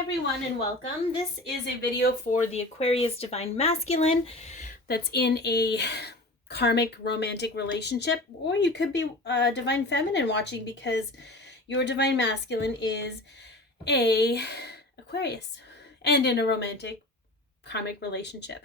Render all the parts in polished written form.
everyone and welcome. This is a video for the Aquarius Divine Masculine that's in a karmic romantic relationship, or you could be Divine Feminine watching because your Divine Masculine is a Aquarius and in a romantic karmic relationship.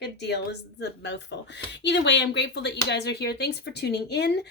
Good deal. This is a mouthful. Either way, I'm grateful that you guys are here. Thanks for tuning in.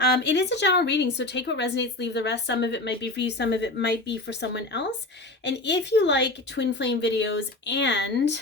It is a general reading, so take what resonates, leave the rest. Some of it might be for you, some of it might be for someone else. And if you like twin flame videos and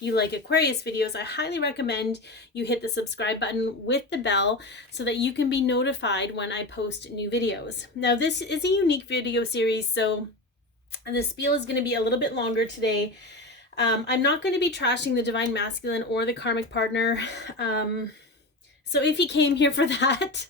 you like Aquarius videos, I highly recommend you hit the subscribe button with the bell so that you can be notified when I post new videos. Now, this is a unique video series, so the spiel is going to be a little bit longer today. I'm not going to be trashing the Divine Masculine or the karmic partner. So if you came here for that,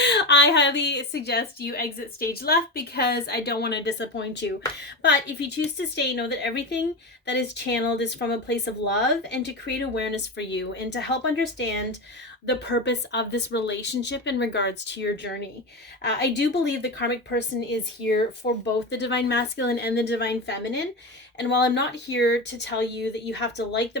I highly suggest you exit stage left because I don't want to disappoint you. But if you choose to stay, know that everything that is channeled is from a place of love and to create awareness for you and to help understand the purpose of this relationship in regards to your journey. I do believe the karmic person is here for both the Divine Masculine and the Divine Feminine. And while I'm not here to tell you that you have to like the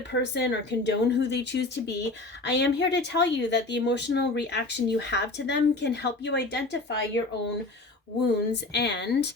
person or condone who they choose to be, I am here to tell you that the emotional reaction you have to them can help you identify your own wounds and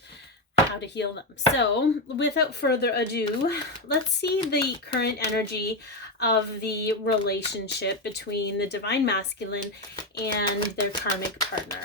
how to heal them. So without further ado, let's see the current energy of the relationship between the Divine Masculine and their karmic partner.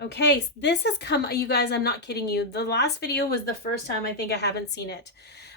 Okay, so this has come, you guys, I'm not kidding you. The last video was the first time I think I haven't seen it,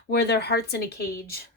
where their heart's in a cage.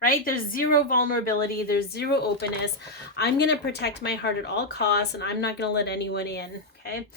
Right? There's zero vulnerability. There's zero openness. I'm going to protect my heart at all costs, and I'm not going to let anyone in. Okay?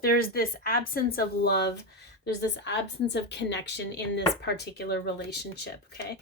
There's this absence of love. There's this absence of connection in this particular relationship. Okay?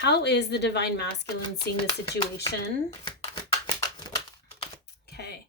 How is the Divine Masculine seeing the situation? Okay.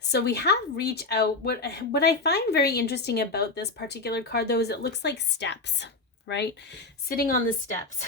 So we have reach out. What I find very interesting about this particular card, though, is it looks like steps, right? Sitting on the steps.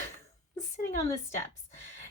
Sitting on the steps.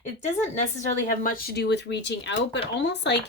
It doesn't necessarily have much to do with reaching out, but almost like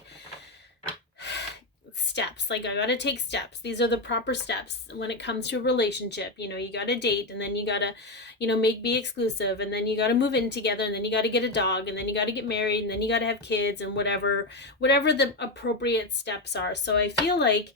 steps. Like, I gotta take steps. These are the proper steps when it comes to a relationship. You know, you gotta date, and then you gotta, you know, be exclusive, and then you gotta move in together, and then you gotta get a dog, and then you gotta get married, and then you gotta have kids, and whatever the appropriate steps are. So I feel like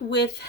with,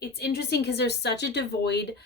it's interesting because there's such a void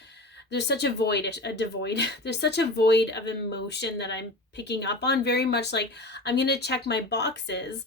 of emotion that I'm picking up on, very much like I'm going to check my boxes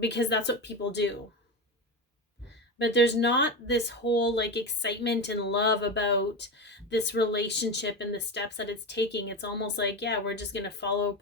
because that's what people do. But there's not this whole like excitement and love about this relationship and the steps that it's taking. It's almost like, yeah, we're just going to follow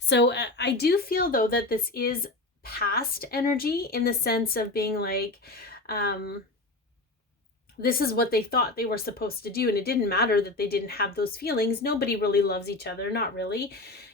So I do feel though that this is past energy in the sense of being like, this is what they thought they were supposed to do. And it didn't matter that they didn't have those feelings. Nobody really loves each other. Not really.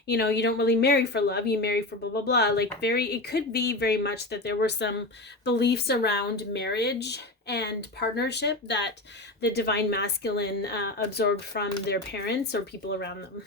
You know, you don't really marry for love. You marry for blah, blah, blah. Like it could be very much that there were some beliefs around marriage and partnership that the Divine Masculine absorbed from their parents or people around them.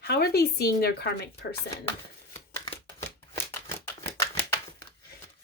How are they seeing their karmic person?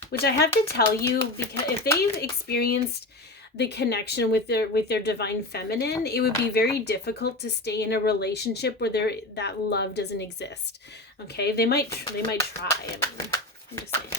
Which I have to tell you, because if they've experienced the connection with their Divine Feminine, it would be very difficult to stay in a relationship where that love doesn't exist. Okay, they might try. I mean, I'm just saying.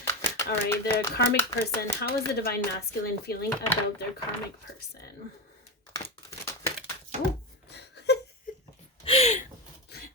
All right, the karmic person. How is the Divine Masculine feeling about their karmic person? Oh. I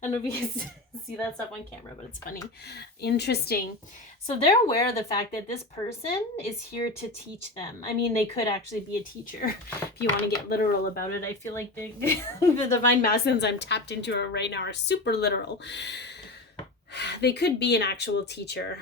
don't know if you can see that stuff on camera, but it's funny. Interesting. So they're aware of the fact that this person is here to teach them. I mean, they could actually be a teacher if you want to get literal about it. I feel like the Divine Masculines I'm tapped into right now are super literal. They could be an actual teacher.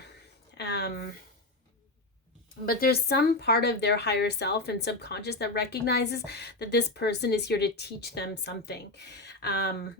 But there's some part of their higher self and subconscious that recognizes that this person is here to teach them something.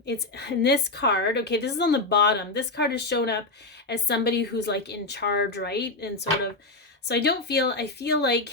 It's in this card. Okay, this is on the bottom. This card has shown up as somebody who's like in charge, right? And sort of, so I feel like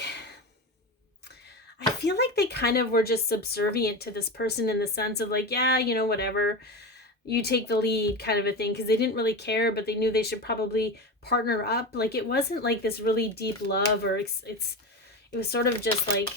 they kind of were just subservient to this person in the sense of like, yeah, you know, whatever. you take the lead kind of a thing, because they didn't really care, but they knew they should probably partner up. Like, it wasn't like this really deep love, or it was sort of just like,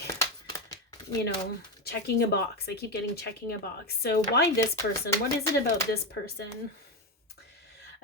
you know, checking a box. I keep getting checking a box. So why this person? What is it about this person?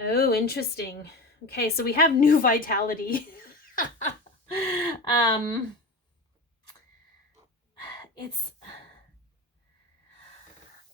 Oh, interesting. Okay, so we have new vitality.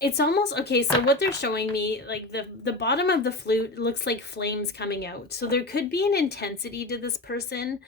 It's almost, okay, so what they're showing me, like the bottom of the flute looks like flames coming out. So there could be an intensity to this person.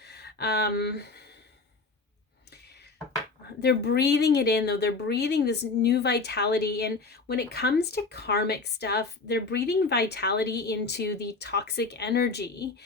They're breathing it in, though. They're breathing this new vitality. And when it comes to karmic stuff, they're breathing vitality into the toxic energy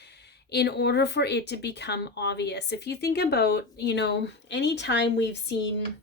in order for it to become obvious. If you think about, you know, anytime we've seen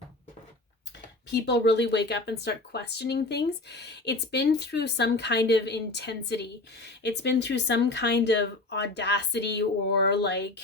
people really wake up and start questioning things, it's been through some kind of intensity. It's been through some kind of audacity, or like,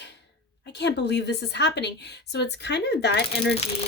I can't believe this is happening. So it's kind of that energy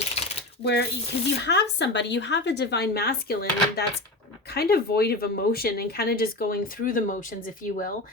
where, because you have somebody, you have a divine masculine that's kind of void of emotion and kind of just going through the motions, if you will.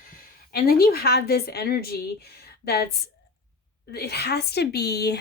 And then you have this energy it has to be,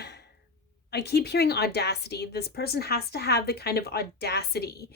I keep hearing audacity. This person has to have the kind of audacity.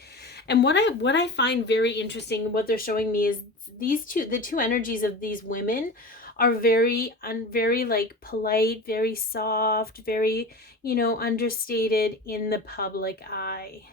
And what I find very interesting, what they're showing me, is the two energies of these women are very like polite, very soft, very, you know, understated in the public eye.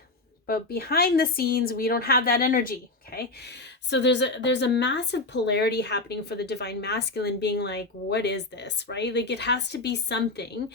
But behind the scenes, we don't have that energy, okay? So there's a massive polarity happening for the divine masculine, being like, what is this, right? Like, it has to be something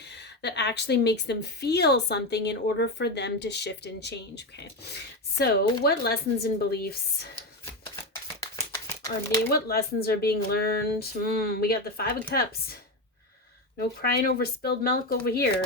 that actually makes them feel something in order for them to shift and change, okay? So what lessons and beliefs what lessons are being learned? We got the 5 of Cups. No crying over spilled milk over here.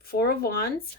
4 of Wands.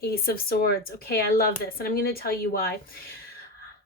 Ace of Swords. Okay, I love this, and I'm going to tell you why.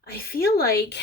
I feel like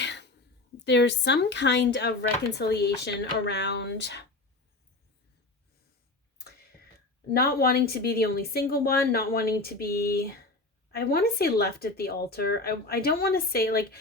there's some kind of reconciliation around not wanting to be the only single one, not wanting to be, I want to say left at the altar. I don't want to say like,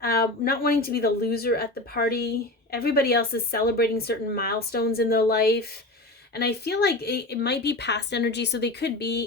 not wanting to be the loser at the party. Everybody else is celebrating certain milestones in their life. And I feel like it might be past energy. So they could be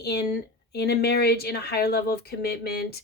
in a marriage, in a higher level of commitment,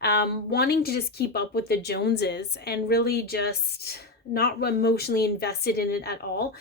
wanting to just keep up with the Joneses and really just not emotionally invested in it at all.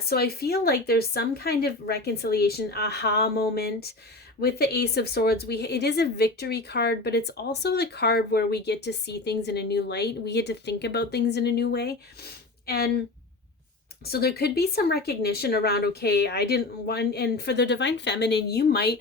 So I feel like there's some kind of reconciliation, aha moment with the Ace of Swords. It is a victory card, but it's also the card where we get to see things in a new light. We get to think about things in a new way. And so there could be some recognition around, okay, I didn't want, and for the divine feminine, you might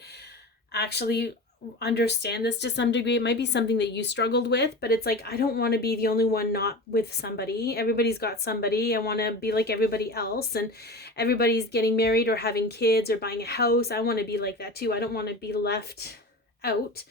actually understand this to some degree. It might be something that you struggled with, but it's like, I don't want to be the only one not with somebody. Everybody's got somebody. I want to be like everybody else, and everybody's getting married or having kids or buying a house. I want to be like that too. I don't want to be left out.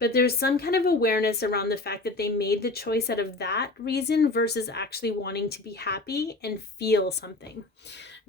But there's some kind of awareness around the fact that they made the choice out of that reason versus actually wanting to be happy and feel something.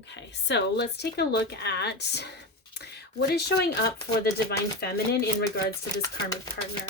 Okay, so let's take a look at what is showing up for the divine feminine in regards to this karmic partner.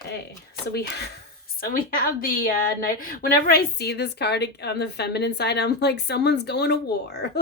Okay, so we have the knight. Whenever I see this card on the feminine side, I'm like, someone's going to war.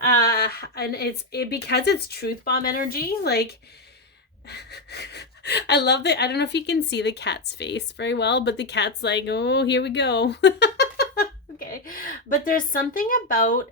And it's because it's truth bomb energy. Like, I love that. I don't know if you can see the cat's face very well, but the cat's like, oh, here we go. Okay, but there's something about,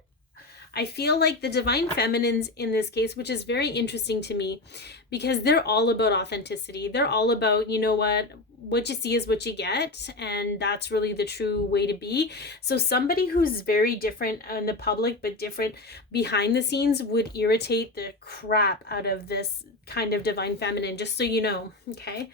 I feel like the divine feminines in this case, which is very interesting to me, because they're all about authenticity. They're all about, you know what you see is what you get. And that's really the true way to be. So somebody who's very different in the public, but different behind the scenes would irritate the crap out of this kind of divine feminine, just so you know. Okay.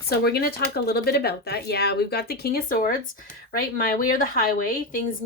So we're going to talk a little bit about that. Yeah, we've got the King of Swords, right? My way or the highway. Things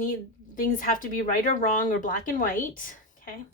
have to be right or wrong or black and white. Okay.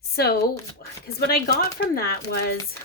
So, because what I got from that was,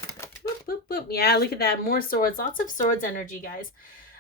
whoop, whoop, whoop. Yeah, look at that. More swords. Lots of swords energy, guys.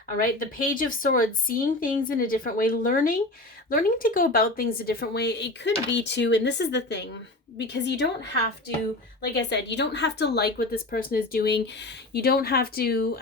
All right, the Page of Swords, seeing things in a different way, learning to go about things a different way. It could be too, and this is the thing, because you don't have to, like I said, you don't have to like what this person is doing. You don't have to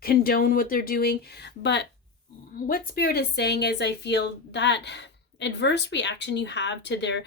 condone what they're doing. But what Spirit is saying is, I feel that adverse reaction you have to their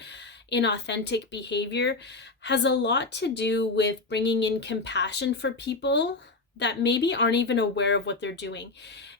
inauthentic behavior has a lot to do with bringing in compassion for people that maybe aren't even aware of what they're doing.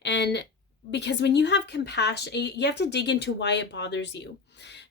And because when you have compassion, you have to dig into why it bothers you.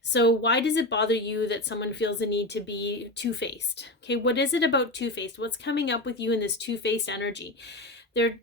So why does it bother you that someone feels the need to be two-faced? Okay, what is it about two-faced? What's coming up with you in this two-faced energy?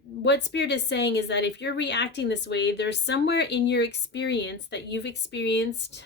What Spirit is saying is that if you're reacting this way, there's somewhere in your experience that you've experienced,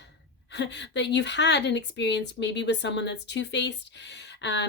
that you've had an experience maybe with someone that's two-faced.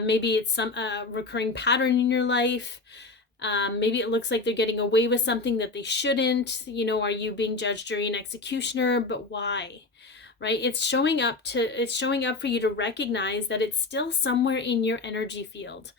Maybe it's some recurring pattern in your life. Maybe it looks like they're getting away with something that they shouldn't. You know, are you being judge, jury, and executioner? But why? Right? It's showing up for you to recognize that it's still somewhere in your energy field.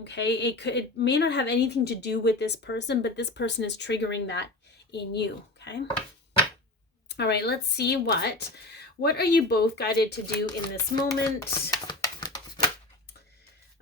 Okay, it may not have anything to do with this person, but this person is triggering that in you. Okay. All right, let's see what are you both guided to do in this moment?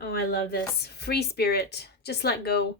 Oh, I love this. Free spirit. Just let go.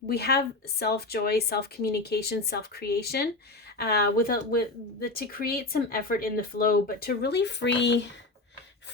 We have self-joy, self-communication, self-creation, to create some effort in the flow, but to really free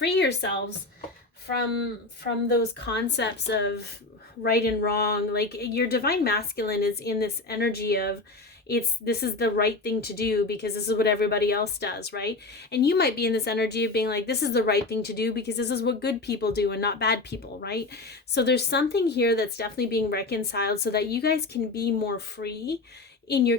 yourselves from those concepts of right and wrong. Like, your divine masculine is in this energy of this is the right thing to do because this is what everybody else does, right? And you might be in this energy of being like, this is the right thing to do because this is what good people do and not bad people, right? So there's something here that's definitely being reconciled so that you guys can be more free in your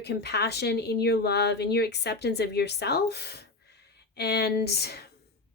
compassion, in your love, in your acceptance of yourself. And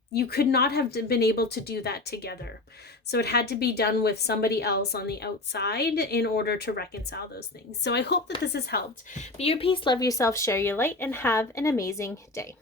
you could not have been able to do that together. So it had to be done with somebody else on the outside in order to reconcile those things. So I hope that this has helped. Be your peace, love yourself, share your light, and have an amazing day.